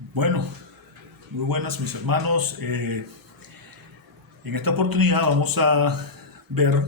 Bueno, muy buenas mis hermanos. En esta oportunidad ver,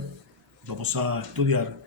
vamos a estudiar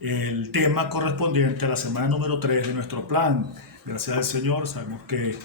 el tema correspondiente a la semana número 3 de nuestro plan. Gracias al Señor, sabemos que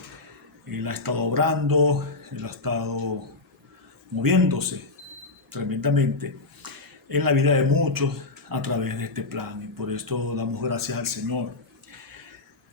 Él ha estado obrando, Él ha estado moviéndose tremendamente en la vida de muchos a través de este plan y por esto damos gracias al Señor.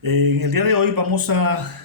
En el día de hoy vamos a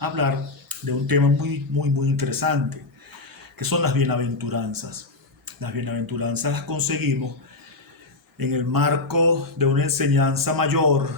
hablar de un tema muy interesante, que son las bienaventuranzas. Las bienaventuranzas las conseguimos en el marco de una enseñanza mayor,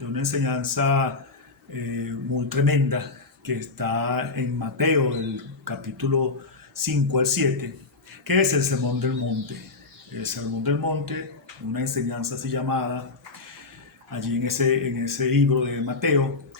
de una enseñanza muy tremenda que está en Mateo, del capítulo 5 al 7, que es el Sermón del Monte. El Sermón del Monte, una enseñanza así llamada, allí en ese libro de Mateo,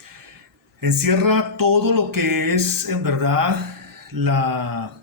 encierra todo lo que es en verdad la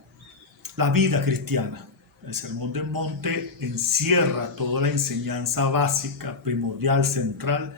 vida cristiana. El Sermón del Monte encierra toda la enseñanza básica, primordial, central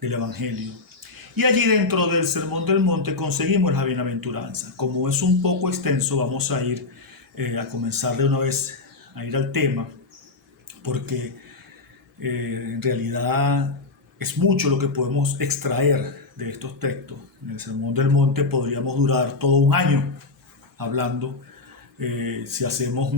del Evangelio. Y allí dentro del Sermón del Monte conseguimos la bienaventuranza. Como es un poco extenso, vamos a ir a comenzar de una vez a ir al tema, porque en realidad es mucho lo que podemos extraer de estos textos. En el Sermón del Monte podríamos durar todo un año hablando. Si hacemos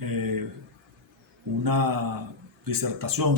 eh, una disertación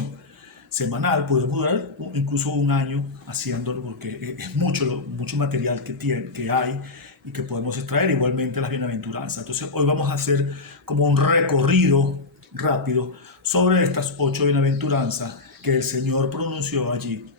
semanal, podemos durar incluso un año haciéndolo, porque es mucho material que hay y que podemos extraer, igualmente las bienaventuranzas. Entonces hoy vamos a hacer como un recorrido rápido sobre estas 8 bienaventuranzas que el Señor pronunció allí.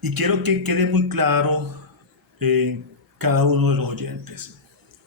Y quiero que quede muy claro en cada uno de los oyentes.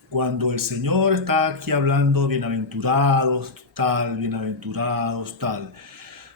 Cuando el Señor está aquí hablando bienaventurados, tal,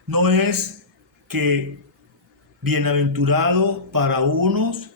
no es que bienaventurado para unos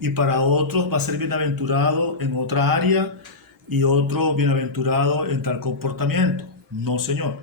y para otros va a ser bienaventurado en otra área y otro bienaventurado en tal comportamiento. No, Señor.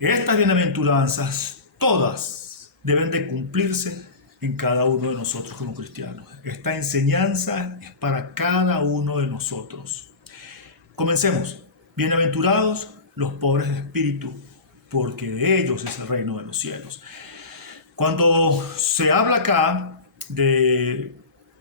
Estas bienaventuranzas, todas, deben de cumplirse en cada uno de nosotros como cristianos. Esta enseñanza es para cada uno de nosotros. Comencemos. Bienaventurados los pobres de espíritu, porque de ellos es el reino de los cielos. Cuando se habla acá de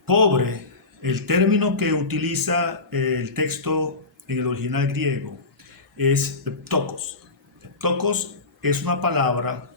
pobre, el término que utiliza el texto en el original griego es ptokos. Ptokos es una palabra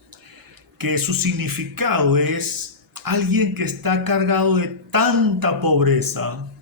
que su significado es alguien que está cargado de tanta pobreza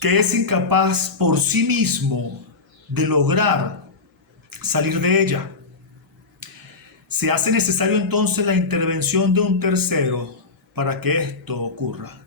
que es incapaz por sí mismo de lograr salir de ella. Se hace necesario entonces la intervención de un tercero para que esto ocurra.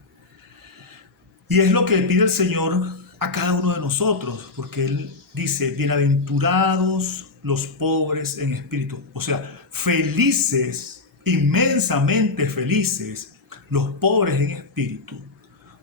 Y es lo que pide el Señor a cada uno de nosotros, porque Él dice, bienaventurados los pobres en espíritu. O sea, felices, inmensamente felices, los pobres en espíritu,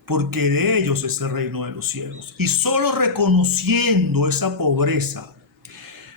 porque de ellos es el reino de los cielos. Y solo reconociendo esa pobreza,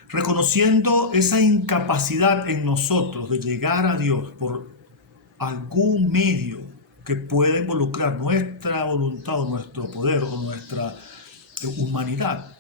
reconociendo esa incapacidad en nosotros de llegar a Dios por algún medio que pueda involucrar nuestra voluntad o nuestro poder o nuestra humanidad,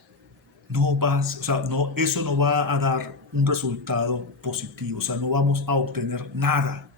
eso no va a dar un resultado positivo, o sea, no vamos a obtener nada.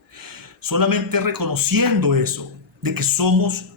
Solamente reconociendo eso, de que somos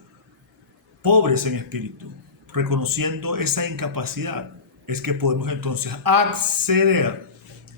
pobres en espíritu, reconociendo esa incapacidad, es que podemos entonces acceder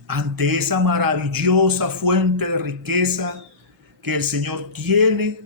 ante esa maravillosa fuente de riqueza que el Señor tiene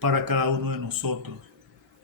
para cada uno de nosotros.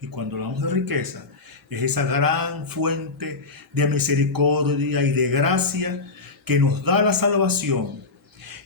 Y cuando hablamos de riqueza, es esa gran fuente de misericordia y de gracia que nos da la salvación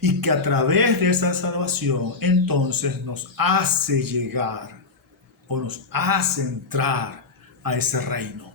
y que a través de esa salvación entonces nos hace llegar o nos hace entrar a ese reino.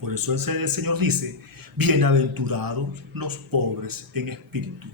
Por eso el Señor dice, bienaventurados los pobres en espíritu,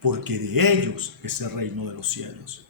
porque de ellos es el reino de los cielos.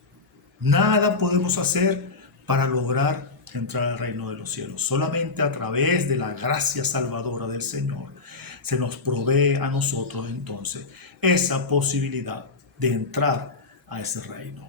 Nada podemos hacer para lograr entrar al reino de los cielos. Solamente a través de la gracia salvadora del Señor se nos provee a nosotros entonces esa posibilidad de entrar a ese reino.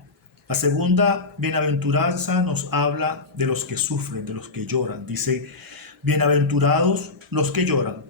La segunda bienaventuranza nos habla de los que sufren, de los que lloran. Dice, bienaventurados los que lloran,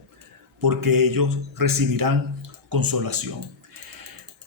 porque ellos recibirán consolación.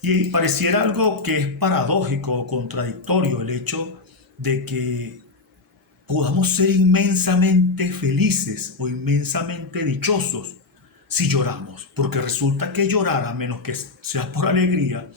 Y pareciera algo que es paradójico o contradictorio el hecho de que podamos ser inmensamente felices o inmensamente dichosos si lloramos, porque resulta que llorar, a menos que sea por alegría,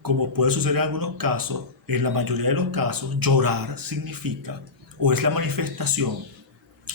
como puede suceder en algunos casos, en la mayoría de los casos, llorar significa o es la manifestación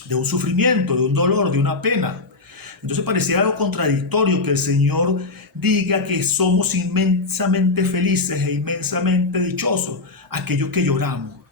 de un sufrimiento, de un dolor, de una pena. Entonces parecía algo contradictorio que el Señor diga que somos inmensamente felices e inmensamente dichosos, aquellos que lloramos.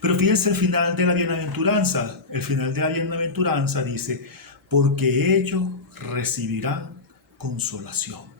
Pero fíjense el final de la bienaventuranza. El final de la bienaventuranza dice, porque ellos recibirán consolación.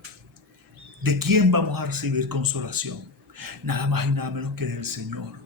¿De quién vamos a recibir consolación? Nada más y nada menos que del Señor.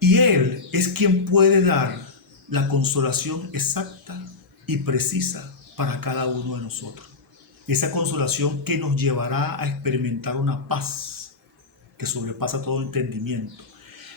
Y Él es quien puede dar la consolación exacta y precisa para cada uno de nosotros. Esa consolación que nos llevará a experimentar una paz que sobrepasa todo entendimiento.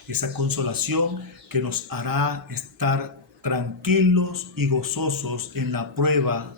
Esa consolación que nos hará estar tranquilos y gozosos en la prueba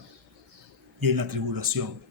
y en la tribulación.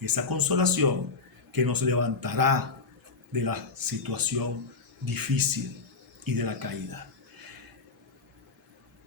Esa consolación que nos levantará de la situación difícil y de la caída.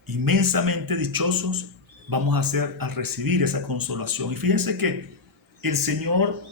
Inmensamente dichosos vamos a ser al recibir esa consolación. Y fíjense que el Señor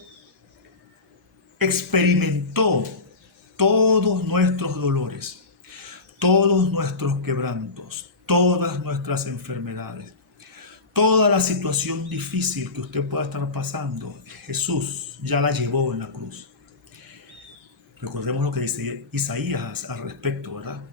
experimentó todos nuestros dolores, todos nuestros quebrantos, todas nuestras enfermedades, toda la situación difícil que usted pueda estar pasando. Jesús ya la llevó en la cruz. Recordemos lo que dice Isaías al respecto, ¿verdad?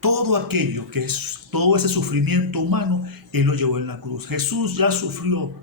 Todo aquello que es, todo ese sufrimiento humano, Él lo llevó en la cruz. Jesús ya sufrió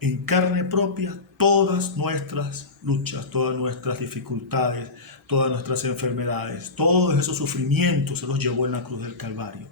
en carne propia todas nuestras luchas, todas nuestras dificultades, todas nuestras enfermedades, todos esos sufrimientos se los llevó en la cruz del Calvario.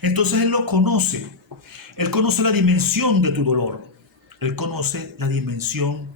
Entonces Él lo conoce. Él conoce la dimensión de tu dolor. Él conoce la dimensión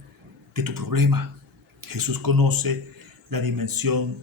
de tu problema. Jesús conoce la dimensión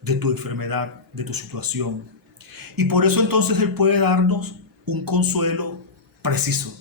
de tu enfermedad, de tu situación. Y por eso entonces Él puede darnos un consuelo preciso,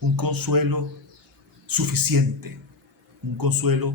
un consuelo suficiente, un consuelo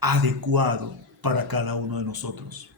adecuado para cada uno de nosotros.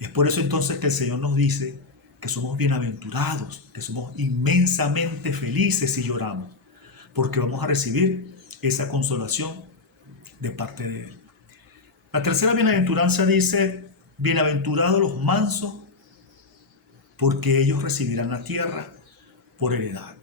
Es por eso entonces que el Señor nos dice que somos bienaventurados, que somos inmensamente felices si lloramos, porque vamos a recibir esa consolación de parte de Él. La tercera bienaventuranza dice, bienaventurados los mansos, porque ellos recibirán la tierra por heredad.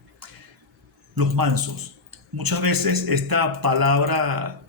Los mansos. Muchas veces esta palabra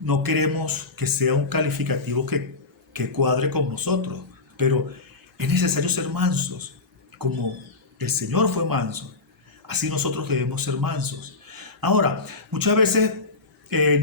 no queremos que sea un calificativo que cuadre con nosotros, pero es necesario ser mansos, como el Señor fue manso, así nosotros debemos ser mansos. Ahora, muchas veces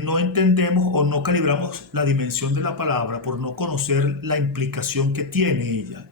no entendemos o no calibramos la dimensión de la palabra por no conocer la implicación que tiene ella.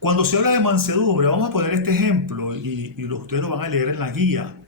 Cuando se habla de mansedumbre, vamos a poner este ejemplo y ustedes lo van a leer en la guía.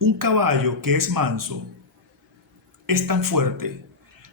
Un caballo que es manso es tan fuerte,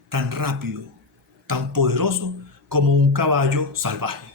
tan rápido, tan poderoso como un caballo salvaje.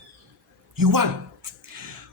Igual,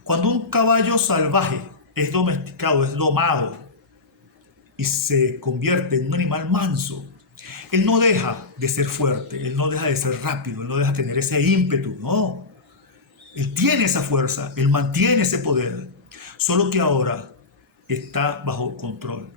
cuando un caballo salvaje es domesticado, es domado y se convierte en un animal manso, él no deja de ser fuerte, él no deja de ser rápido, él no deja de tener ese ímpetu, no. Él tiene esa fuerza, él mantiene ese poder, solo que ahora está bajo control.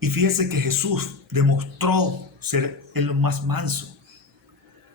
Y fíjense que Jesús demostró ser el más manso,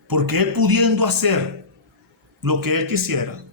porque él pudiendo hacer lo que él quisiera,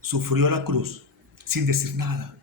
sufrió la cruz sin decir nada.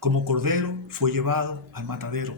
Como cordero fue llevado al matadero.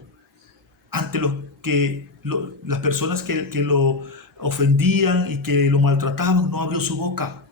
Ante las personas que lo ofendían y que lo maltrataban, no abrió su boca.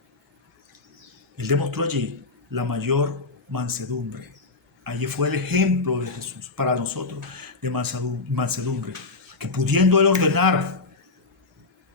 Él demostró allí la mayor mansedumbre. Allí fue el ejemplo de Jesús para nosotros de mansedumbre. Que pudiendo él ordenar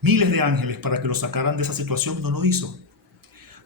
miles de ángeles para que lo sacaran de esa situación, no lo hizo.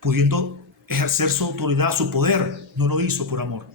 Pudiendo ejercer su autoridad, su poder, no lo hizo por amor.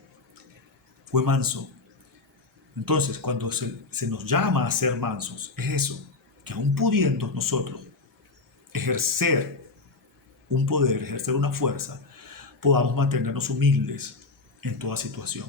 Fue manso. Entonces, cuando se nos llama a ser mansos, es eso, que aún pudiendo nosotros ejercer un poder, ejercer una fuerza, podamos mantenernos humildes en toda situación.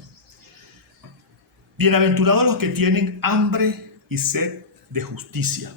Bienaventurados los que tienen hambre y sed de justicia,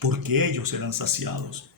porque ellos serán saciados.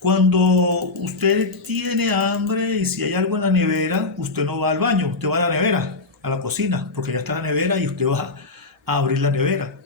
Cuando usted tiene hambre y si hay algo en la nevera, usted no va al baño, usted va a la nevera, a la cocina, porque ya está la nevera y usted va a abrir la nevera.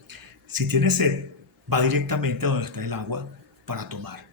Si tiene sed, va directamente a donde está el agua para tomar.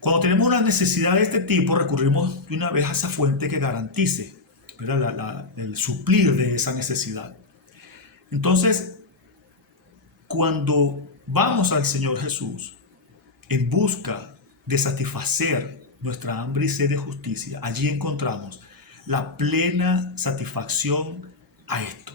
Cuando tenemos una necesidad de este tipo, recurrimos de una vez a esa fuente que garantice, ¿verdad? El suplir de esa necesidad. Entonces, cuando vamos al Señor Jesús en busca de satisfacer nuestra hambre y sed de justicia, allí encontramos la plena satisfacción a esto.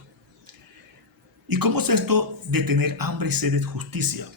¿Y cómo es esto de tener hambre y sed de justicia?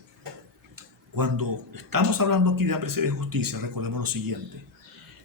Cuando estamos hablando aquí de hambre y sed de justicia, recordemos lo siguiente.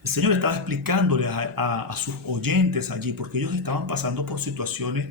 El Señor estaba explicándole a sus oyentes allí, porque ellos estaban pasando por situaciones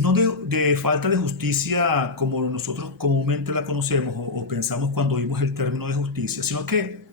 no de falta de justicia como nosotros comúnmente la conocemos o pensamos cuando oímos el término de justicia, sino que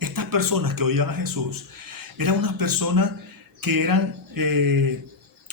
estas personas que oían a Jesús eran unas personas que eran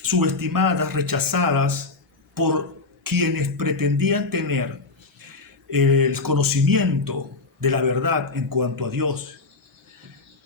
subestimadas, rechazadas por quienes pretendían tener el conocimiento de la verdad en cuanto a Dios.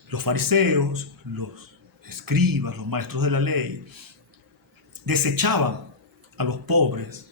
Los fariseos, los escribas, los maestros de la ley, desechaban a los pobres,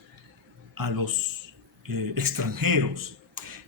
a los extranjeros.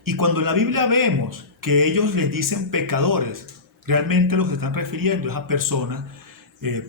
Y cuando en la Biblia vemos que ellos les dicen pecadores, realmente lo que se están refiriendo es a personas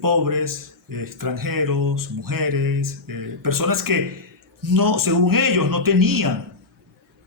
pobres, extranjeros, mujeres, personas que no, según ellos, no tenían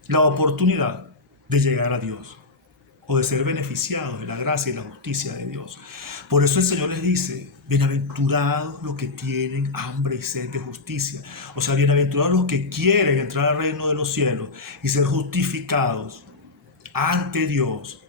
la oportunidad de llegar a Dios o de ser beneficiados de la gracia y la justicia de Dios. Por eso el Señor les dice, bienaventurados los que tienen hambre y sed de justicia. O sea, bienaventurados los que quieren entrar al reino de los cielos y ser justificados ante Dios.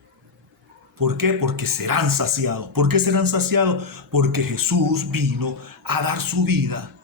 ¿Por qué? Porque serán saciados. ¿Por qué serán saciados? Porque Jesús vino a dar su vida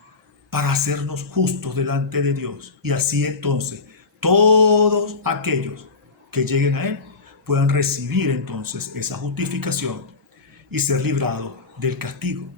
para hacernos justos delante de Dios. Y así entonces, todos aquellos que lleguen a Él puedan recibir entonces esa justificación y ser librados del castigo.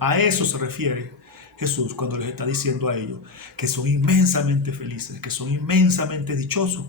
A eso se refiere Jesús cuando les está diciendo a ellos que son inmensamente felices, que son inmensamente dichosos,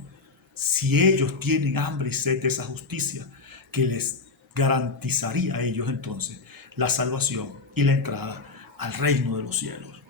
si ellos tienen hambre y sed de esa justicia que les garantizaría a ellos entonces la salvación y la entrada al reino de los cielos.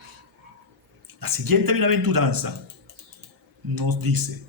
La siguiente bienaventuranza nos dice: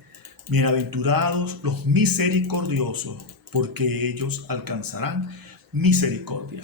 bienaventurados los misericordiosos, porque ellos alcanzarán misericordia.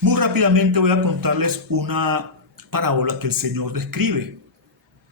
Muy rápidamente voy a contarles una parábola que el Señor describe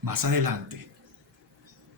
más adelante.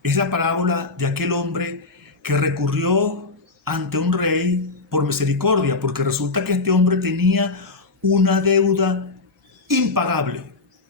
Es la parábola de aquel hombre que recurrió ante un rey por misericordia, porque resulta que este hombre tenía una deuda impagable.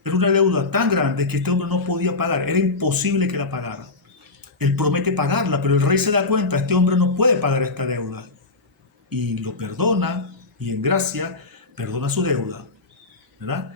Era una deuda tan grande que este hombre no podía pagar, era imposible que la pagara. Él promete pagarla, pero el rey se da cuenta, este hombre no puede pagar esta deuda. Y lo perdona, y en gracia perdona su deuda, ¿verdad?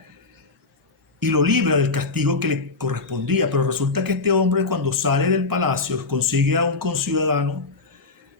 Y lo libra del castigo que le correspondía. Pero resulta que este hombre, cuando sale del palacio, consigue a un conciudadano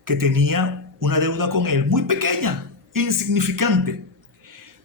que tenía una deuda con él muy pequeña, insignificante.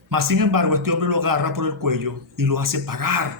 Mas sin embargo, este hombre lo agarra por el cuello y lo hace pagar.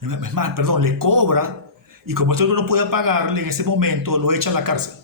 Es más, perdón, le cobra. Y como este hombre no puede pagarle en ese momento, lo echa a la cárcel.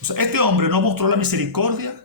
O sea, este hombre no mostró la misericordia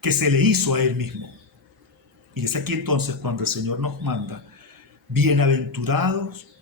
que se le hizo a él mismo. Y es aquí entonces cuando el Señor nos manda: bienaventurados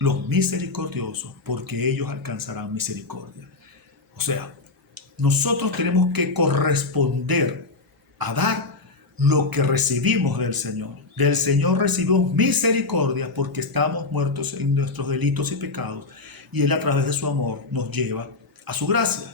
los misericordiosos, porque ellos alcanzarán misericordia. O sea, nosotros tenemos que corresponder a dar lo que recibimos del Señor. Del Señor recibimos misericordia porque estamos muertos en nuestros delitos y pecados, y Él a través de su amor nos lleva a su gracia.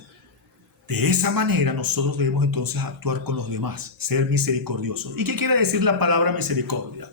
De esa manera nosotros debemos entonces actuar con los demás, ser misericordiosos. ¿Y qué quiere decir la palabra misericordia?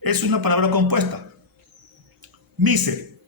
Es una palabra compuesta. Miser,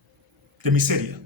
de miseria,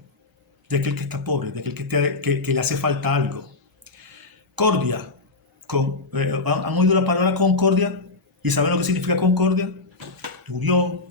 de aquel que está pobre, de aquel que le hace falta algo. Cordia, ¿han oído la palabra concordia? ¿Y saben lo que significa concordia? unión,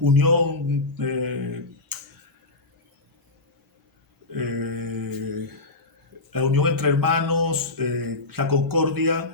unión, eh, la unión entre hermanos, la concordia,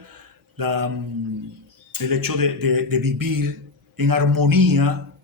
el hecho de vivir en armonía,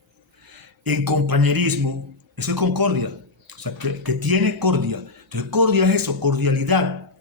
en compañerismo. Eso es concordia. O sea, que tiene cordia. Entonces, cordia es eso, cordialidad.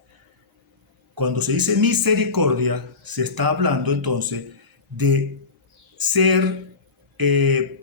Cuando se dice misericordia, se está hablando entonces de ser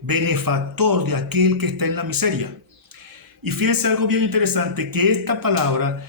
benefactor de aquel que está en la miseria. Y fíjense algo bien interesante, que esta palabra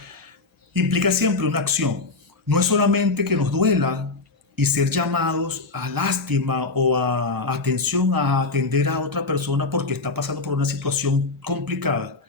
implica siempre una acción. No es solamente que nos duela y ser llamados a lástima o a atención a atender a otra persona porque está pasando por una situación complicada,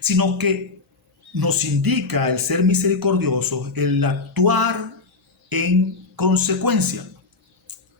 sino que nos indica el ser misericordioso, el actuar en consecuencia.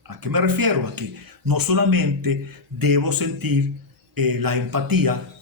¿A qué me refiero? A que no solamente debo sentir la empatía,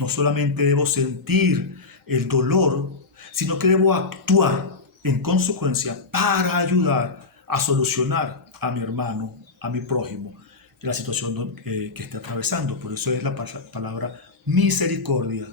no solamente debo sentir el dolor, sino que debo actuar en consecuencia para ayudar a solucionar a mi hermano, a mi prójimo, en la situación que esté atravesando. Por eso es la palabra misericordia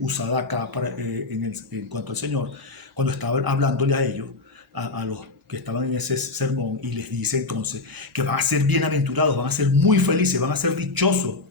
usada acá en cuanto al Señor, cuando estaba hablándole a ellos, a los que estaban en ese sermón, y les dice entonces que van a ser bienaventurados, van a ser muy felices, van a ser dichosos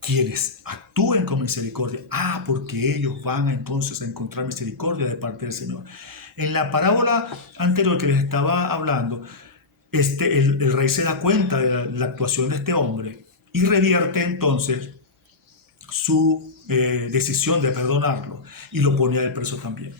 quienes actúen con misericordia. Porque ellos van entonces a encontrar misericordia de parte del Señor. En la parábola anterior que les estaba hablando, el rey se da cuenta de la actuación de este hombre y revierte entonces su decisión de perdonarlo y lo ponía de preso también.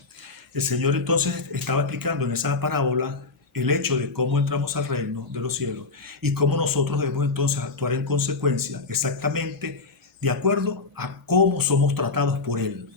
El Señor entonces estaba explicando en esa parábola el hecho de cómo entramos al reino de los cielos y cómo nosotros debemos entonces actuar en consecuencia, exactamente de acuerdo a cómo somos tratados por Él.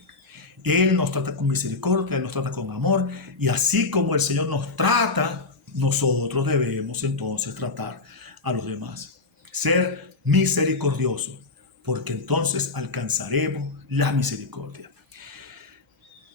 Él nos trata con misericordia, Él nos trata con amor, y así como el Señor nos trata, nosotros debemos entonces tratar a los demás. Ser misericordioso, porque entonces alcanzaremos la misericordia.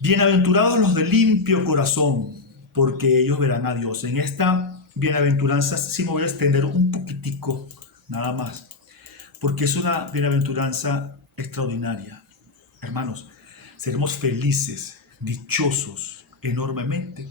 Bienaventurados los de limpio corazón, porque ellos verán a Dios. En esta bienaventuranza sí me voy a extender un poquitico, nada más, porque es una bienaventuranza extraordinaria. Hermanos, seremos felices, dichosos enormemente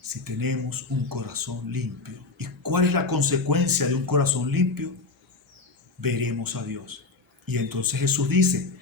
si tenemos un corazón limpio. ¿Y cuál es la consecuencia de un corazón limpio? Veremos a Dios. Y entonces Jesús dice: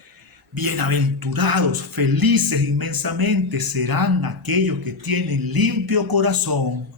bienaventurados, felices inmensamente serán aquellos que tienen limpio corazón,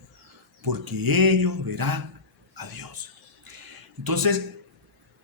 porque ellos verán a Dios. Entonces,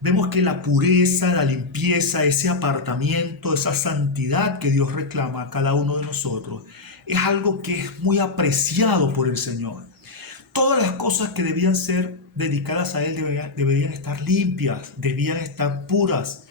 vemos que la pureza, la limpieza, ese apartamiento, esa santidad que Dios reclama a cada uno de nosotros, es algo que es muy apreciado por el Señor. Todas las cosas que debían ser dedicadas a Él deberían estar limpias, debían estar puras,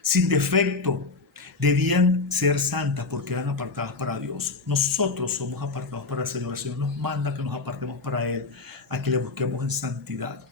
sin defecto, debían ser santas porque eran apartadas para Dios. Nosotros somos apartados para el Señor. El Señor nos manda que nos apartemos para Él, a que le busquemos en santidad.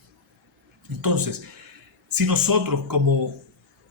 Entonces, si nosotros como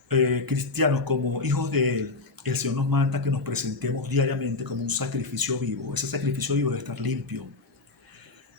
cristianos, como hijos de Él, el Señor nos manda que nos presentemos diariamente como un sacrificio vivo. Ese sacrificio vivo debe estar limpio.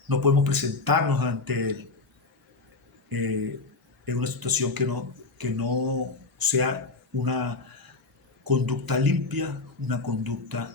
No podemos presentarnos ante Él en una situación que no sea una conducta limpia, una conducta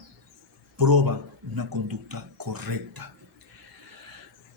proba, una conducta correcta.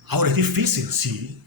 Ahora es difícil, sí.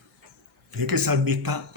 Fíjate que el salmista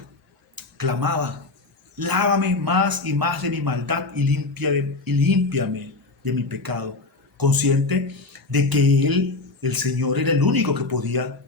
clamaba: lávame más y más de mi maldad y límpiame de mi pecado, consciente de que Él, el Señor, era el único que podía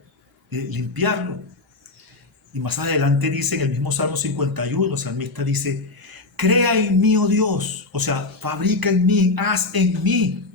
limpiarlo. Y más adelante dice en el mismo Salmo 51, el salmista dice: crea en mí, oh Dios, o sea, fabrica en mí, haz en mí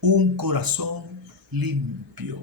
un corazón limpio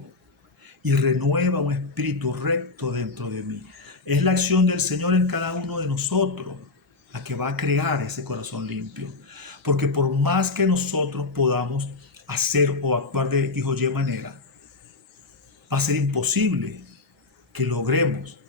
y renueva un espíritu recto dentro de mí. Es la acción del Señor en cada uno de nosotros la que va a crear ese corazón limpio. Porque por más que nosotros podamos hacer o actuar de X o Y manera, va a ser imposible que logremos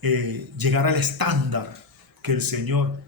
llegar al estándar que el Señor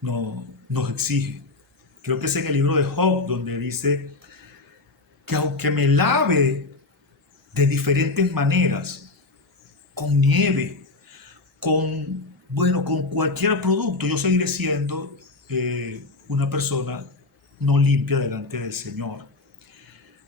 nos exige. Creo que es en el libro de Job donde dice que aunque me lave de diferentes maneras, con nieve, con cualquier producto, yo seguiré siendo una persona no limpia delante del Señor.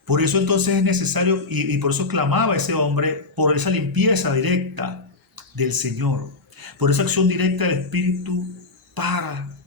Por eso entonces es necesario, y por eso clamaba ese hombre, por esa limpieza directa del Señor, por esa acción directa del Espíritu para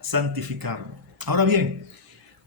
santificarnos. Ahora bien,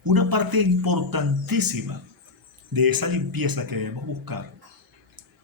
una parte importantísima de esa limpieza que debemos buscar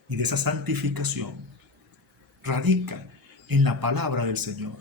y de esa santificación radica en la palabra del Señor.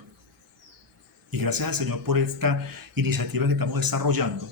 Y gracias al Señor por esta iniciativa que estamos desarrollando,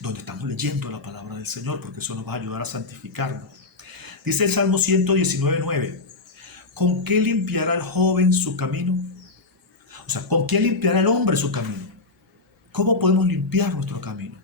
donde estamos leyendo la palabra del Señor, porque eso nos va a ayudar a santificarnos. Dice el Salmo 119:9, ¿con qué limpiará el joven su camino? O sea, ¿con qué limpiará el hombre su camino? ¿Cómo podemos limpiar nuestro camino?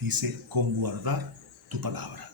Dice, con guardar tu palabra.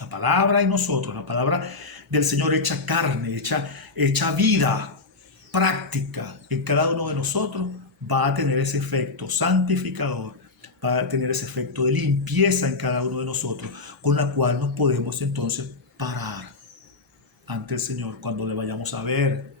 La palabra en nosotros, la palabra del Señor hecha carne, hecha vida, práctica en cada uno de nosotros, va a tener ese efecto santificador, va a tener ese efecto de limpieza en cada uno de nosotros, con la cual nos podemos entonces parar ante el Señor cuando le vayamos a ver,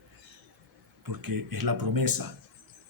porque es la promesa.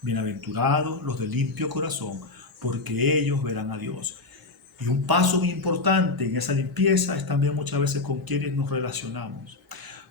Bienaventurados los de limpio corazón, porque ellos verán a Dios. Y un paso muy importante en esa limpieza es también muchas veces con quienes nos relacionamos.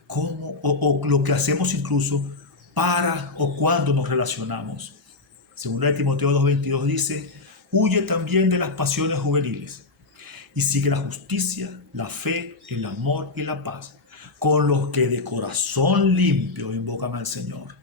Cómo, o lo que hacemos incluso para o cuando nos relacionamos. Segunda de Timoteo 2:22 dice, huye también de las pasiones juveniles y sigue la justicia, la fe, el amor y la paz, con los que de corazón limpio invocan al Señor.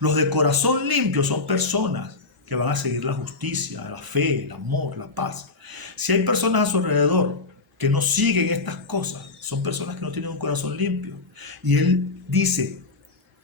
Los de corazón limpio son personas que van a seguir la justicia, la fe, el amor, la paz. Si hay personas a su alrededor que no siguen estas cosas, son personas que no tienen un corazón limpio. Y él dice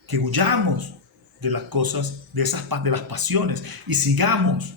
que huyamos de las cosas, de las pasiones, y sigamos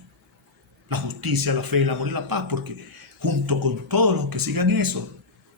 la justicia, la fe, el amor y la paz, porque junto con todos los que sigan eso,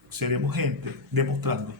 seremos gente demostrando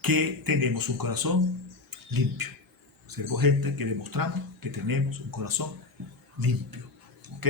que tenemos un corazón limpio. Seremos gente que demostramos que tenemos un corazón limpio. ¿Ok?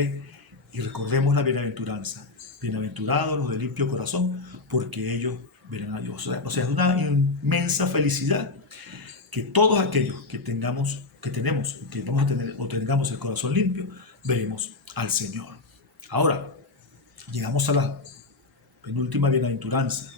Y recordemos la bienaventuranza. Bienaventurados los de limpio corazón, porque ellos verán a Dios. O sea, es una inmensa felicidad que todos aquellos que tenemos, que vamos a tener o tengamos el corazón limpio, veremos al Señor. Ahora, llegamos a la penúltima bienaventuranza.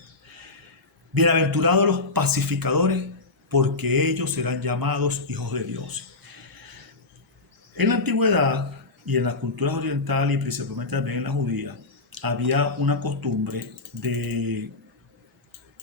Bienaventurados los pacificadores, porque ellos serán llamados hijos de Dios. En la antigüedad y en las culturas orientales y principalmente también en la judía, había una costumbre de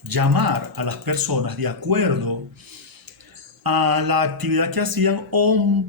llamar a las personas de acuerdo a la actividad que hacían o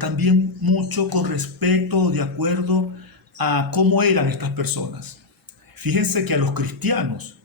también mucho con respecto de acuerdo a cómo eran estas personas. Fíjense que a los cristianos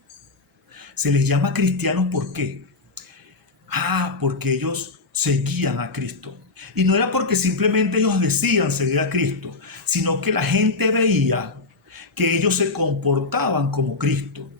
se les llama cristianos, ¿por qué? Porque ellos seguían a Cristo. Y no era porque simplemente ellos decían seguir a Cristo, sino que la gente veía que ellos se comportaban como Cristo.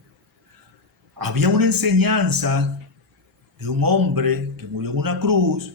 Había una enseñanza de un hombre que murió en una cruz,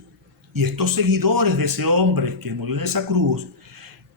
y estos seguidores de ese hombre que murió en esa cruz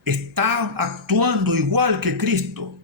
están actuando igual que Cristo.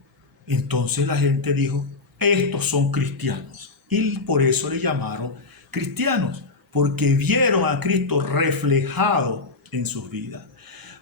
Entonces la gente dijo, estos son cristianos. Y por eso le llamaron cristianos, porque vieron a Cristo reflejado en sus vidas.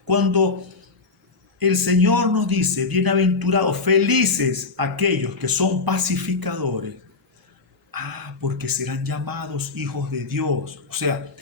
Cuando el Señor nos dice, bienaventurados, felices aquellos que son pacificadores, porque serán llamados hijos de Dios. O sea,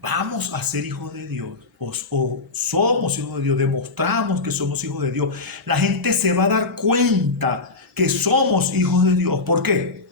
vamos a ser hijos de Dios, o somos hijos de Dios, demostramos que somos hijos de Dios. La gente se va a dar cuenta que somos hijos de Dios. ¿Por qué?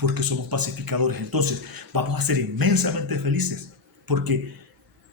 Porque somos pacificadores. Entonces vamos a ser inmensamente felices, porque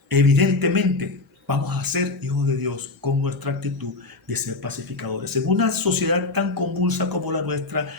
evidentemente vamos a ser hijos de Dios con nuestra actitud de ser pacificadores. En una sociedad tan convulsa como la nuestra,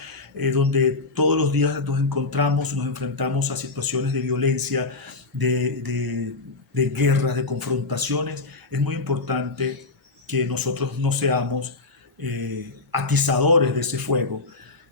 donde todos los días nos enfrentamos a situaciones de violencia, de guerras, de confrontaciones, es muy importante que nosotros no seamos atizadores de ese fuego,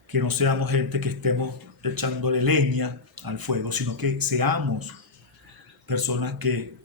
que no seamos gente que estemos echándole leña al fuego, sino que seamos personas que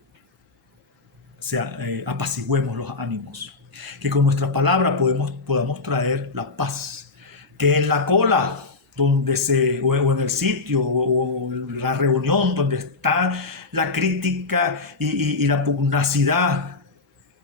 apaciguemos los ánimos, que con nuestra palabra podamos traer la paz, que en la cola o en el sitio o en la reunión donde está la crítica y la pugnacidad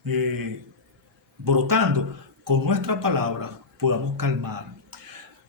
eh, brotando, con nuestra palabra podamos calmar,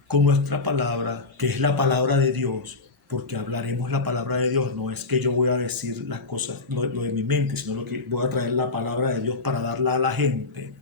con nuestra palabra, que es la palabra de Dios, porque hablaremos la palabra de Dios, no es que yo voy a decir las cosas, lo de mi mente, sino lo que voy a traer la palabra de Dios para darla a la gente.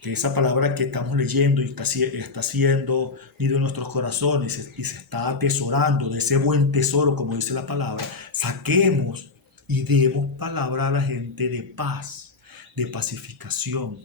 Que esa palabra que estamos leyendo y está siendo nido en nuestros corazones y se está atesorando de ese buen tesoro, como dice la palabra, saquemos y demos palabra a la gente de paz, de pacificación,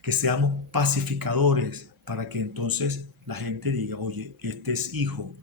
que seamos pacificadores para que entonces la gente diga, oye, este es hijo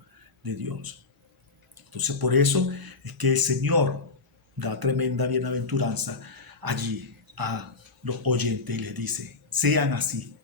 de Dios. Entonces por eso es que el Señor da tremenda bienaventuranza allí a los oyentes y les dice, sean así,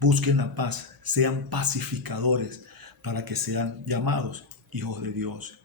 busquen la paz, sean pacificadores para que sean llamados hijos de Dios.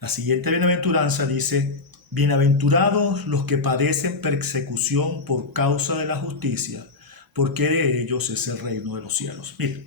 La siguiente bienaventuranza dice, bienaventurados los que padecen persecución por causa de la justicia, porque de ellos es el reino de los cielos. Mire,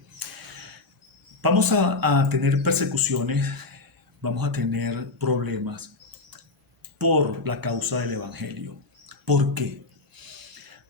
vamos a tener persecuciones, vamos a tener problemas por la causa del Evangelio. ¿Por qué?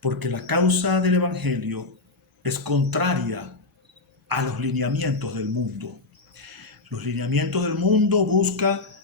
Porque la causa del Evangelio es contraria a los lineamientos del mundo. Los lineamientos del mundo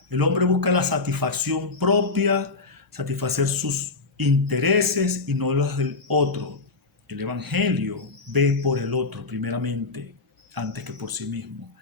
el hombre busca la satisfacción propia, satisfacer sus intereses y no los del otro. El Evangelio ve por el otro primeramente, antes que por sí mismo.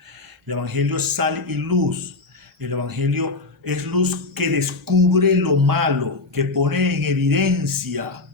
El Evangelio es sal y luz. El Evangelio es luz que descubre lo malo, que pone en evidencia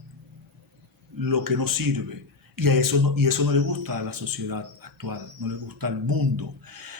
lo que no sirve. Y eso no le gusta a la sociedad actual, no le gusta al mundo.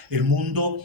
El mundo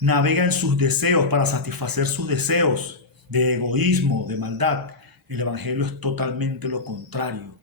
navega en sus deseos para satisfacer sus deseos de egoísmo, de maldad. El Evangelio es totalmente lo contrario.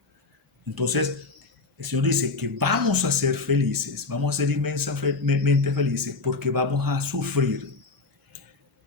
Entonces, el Señor dice que vamos a ser felices, vamos a ser inmensamente felices porque vamos a sufrir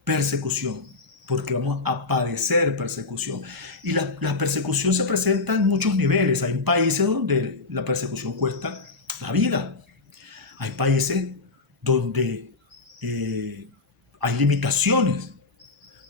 persecución, porque vamos a padecer persecución. Y la persecución se presenta en muchos niveles. Hay países donde la persecución cuesta la vida. Hay países donde hay limitaciones.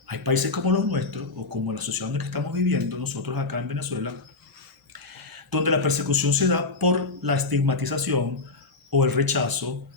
Hay países como los nuestros, o como la sociedad en la que estamos viviendo nosotros acá en Venezuela, donde la persecución se da por la estigmatización o el rechazo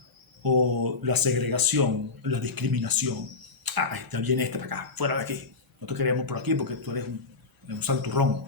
o la segregación, la discriminación. Ah, está bien para acá, fuera de aquí. No te queremos por aquí porque tú eres un santurrón.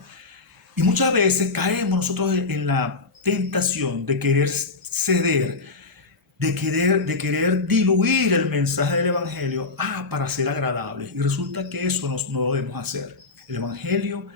Y muchas veces caemos nosotros en la tentación de querer ceder, de querer diluir el mensaje del Evangelio para ser agradables. Y resulta que eso no lo debemos hacer. El Evangelio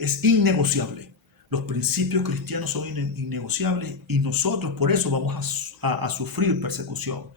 es innegociable. Los principios cristianos son innegociables y nosotros por eso vamos a sufrir persecución.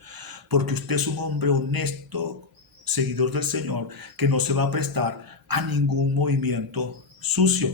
Porque usted es un hombre honesto, seguidor del Señor, que no se va a prestar a ningún movimiento sucio.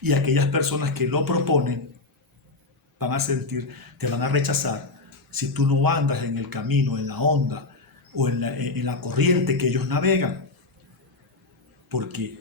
Y aquellas personas que lo proponen te van a rechazar si tú no andas en el camino, en la onda o en la corriente que ellos navegan. Porque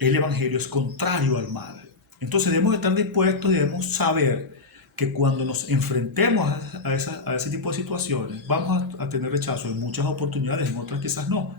el Evangelio es contrario al mal. Entonces debemos estar dispuestos, debemos saber que cuando nos enfrentemos a ese tipo de situaciones, vamos a tener rechazo en muchas oportunidades, en otras quizás no.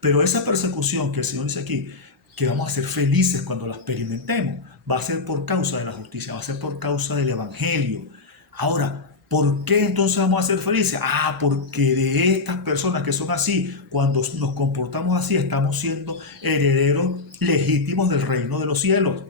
Pero esa persecución que el Señor dice aquí, que vamos a ser felices cuando la experimentemos, va a ser por causa de la justicia, va a ser por causa del Evangelio. Ahora, ¿por qué entonces vamos a ser felices? Porque de estas personas que son así, cuando nos comportamos así, estamos siendo herederos legítimos del reino de los cielos.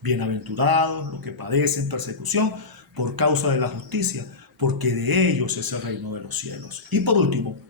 Bienaventurados los que padecen persecución por causa de la justicia, porque de ellos es el reino de los cielos. Y por último,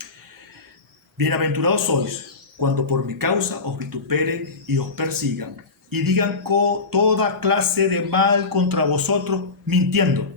bienaventurados sois cuando por mi causa os vituperen y os persigan y digan toda clase de mal contra vosotros mintiendo.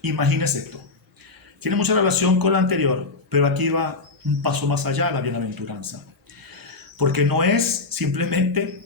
Imagínense esto. Tiene mucha relación con la anterior, pero aquí va un paso más allá la bienaventuranza. Porque no es simplemente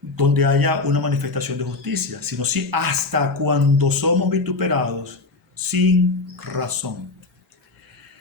donde haya una manifestación de justicia, sino sí hasta cuando somos vituperados sin razón,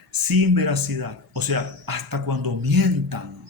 sin veracidad, o sea, hasta cuando mientan.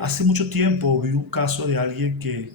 Hace mucho tiempo vi un caso de alguien que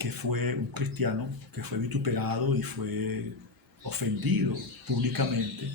que fue un cristiano, que fue vituperado y fue ofendido públicamente.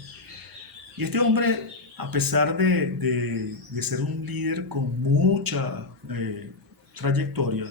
Y este hombre, a pesar de ser un líder con mucha trayectoria,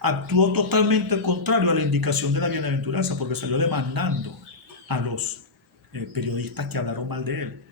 actuó totalmente contrario a la indicación de la bienaventuranza, porque salió demandando a los periodistas que hablaron mal de él.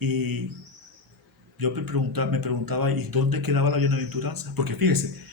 Y yo me preguntaba, ¿y dónde quedaba la bienaventuranza? Porque fíjese,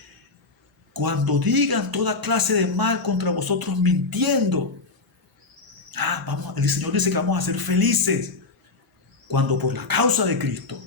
cuando digan toda clase de mal contra vosotros mintiendo, el Señor dice que vamos a ser felices cuando por la causa de Cristo,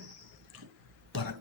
para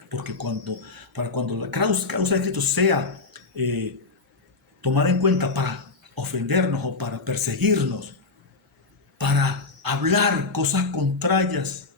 cuando la causa de Cristo sea tomada en cuenta para ofendernos o para perseguirnos, para hablar cosas contrarias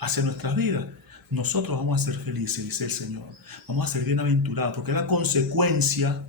hacia nuestras vidas, nosotros vamos a ser felices, dice el Señor. Vamos a ser bienaventurados, porque es la consecuencia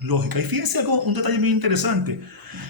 lógica. Y fíjense un detalle muy interesante,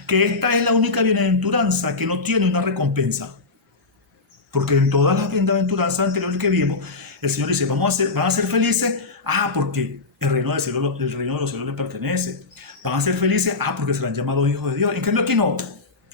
que esta es la única bienaventuranza que no tiene una recompensa. Porque en todas las bienaventuranzas anteriores que vimos, el Señor dice, van a ser felices, porque el reino de los cielos les pertenece. Van a ser felices, porque serán llamados hijos de Dios. En cambio aquí no.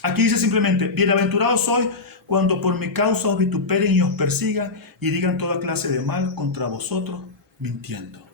Aquí dice simplemente, bienaventurados sois cuando por mi causa os vituperen y os persigan y digan toda clase de mal contra vosotros, mintiendo.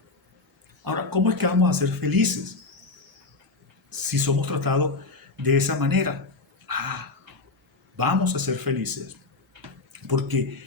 Ahora, ¿cómo es que vamos a ser felices si somos tratados de esa manera? Vamos a ser felices porque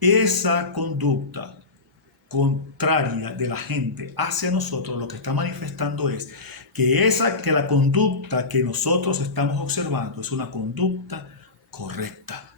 esa conducta contraria de la gente hacia nosotros lo que está manifestando es que la conducta que nosotros estamos observando es una conducta correcta.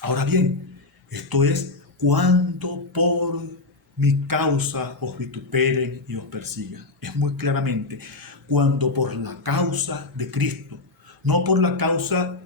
Ahora bien, esto es cuando por mi causa os vituperen y os persigan. Es muy claramente cuando por la causa de Cristo, no por la causa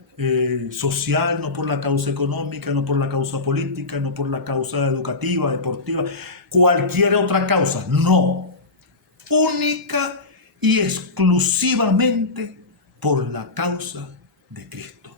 social, no por la causa económica, no por la causa política, no por la causa educativa, deportiva, cualquier otra causa, no. Única y exclusivamente por la causa de Cristo.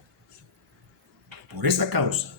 Por esa causa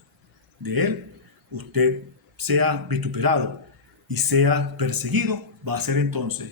de Él, usted sea vituperado y sea perseguido, va a ser entonces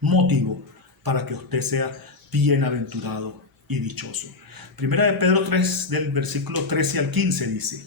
motivo para que usted sea bienaventurado y dichoso. Primera de Pedro 3, del versículo 13 al 15 dice,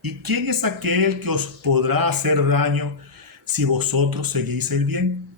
¿y quién es aquel que os podrá hacer daño si vosotros seguís el bien?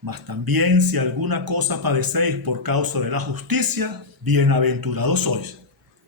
Mas también si alguna cosa padecéis por causa de la justicia, bienaventurados sois.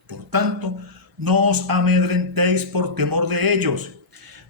Por tanto, no os amedrentéis por temor de ellos,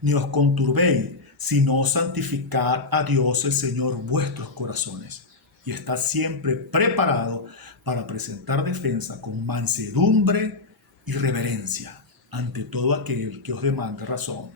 ni os conturbéis, sino santificad a Dios el Señor vuestros corazones, y estad siempre preparado para presentar defensa con mansedumbre y reverencia ante todo aquel que os demande razón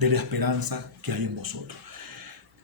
de la esperanza que hay en vosotros.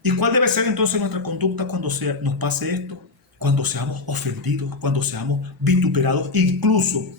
¿Y cuál debe ser entonces nuestra conducta cuando nos pase esto? Cuando seamos ofendidos, cuando seamos vituperados, incluso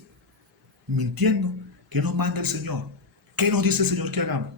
mintiendo. ¿Qué nos manda el Señor? ¿Qué nos dice el Señor que hagamos?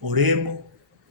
Oremos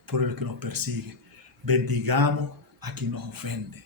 por el que nos persigue. Bendigamos a quien nos ofende.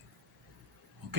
¿Ok?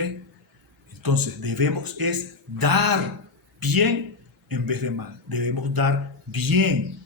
Entonces debemos es dar bien en vez de mal. Debemos dar bien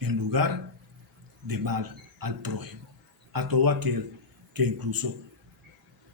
en lugar de mal al prójimo, a todo aquel que incluso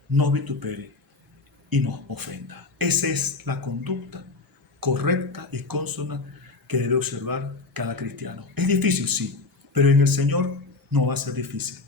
nos vitupere y nos ofenda. Esa es la conducta correcta y consona que debe observar cada cristiano. Es difícil, sí, pero en el Señor no va a ser difícil,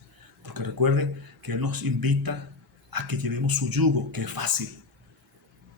porque recuerden que Él nos invita a que llevemos su yugo, que es fácil,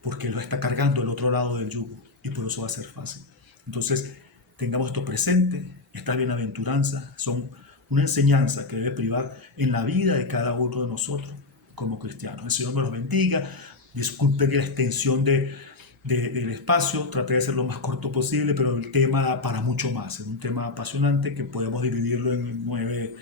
porque Él lo está cargando el otro lado del yugo, y por eso va a ser fácil. Entonces, tengamos esto presente. Estas bienaventuranzas son una enseñanza que debe privar en la vida de cada uno de nosotros como cristianos. El Señor me los bendiga. Disculpe que la extensión del espacio, traté de ser lo más corto posible, pero el tema da para mucho más. Es un tema apasionante que podemos dividirlo en 9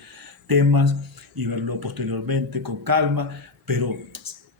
temas y verlo posteriormente con calma, pero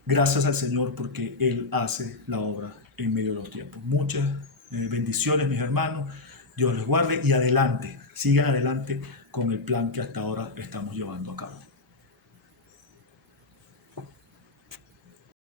gracias al Señor porque Él hace la obra en medio de los tiempos. Muchas bendiciones, mis hermanos. Dios les guarde y adelante, sigan adelante con el plan que hasta ahora estamos llevando a cabo.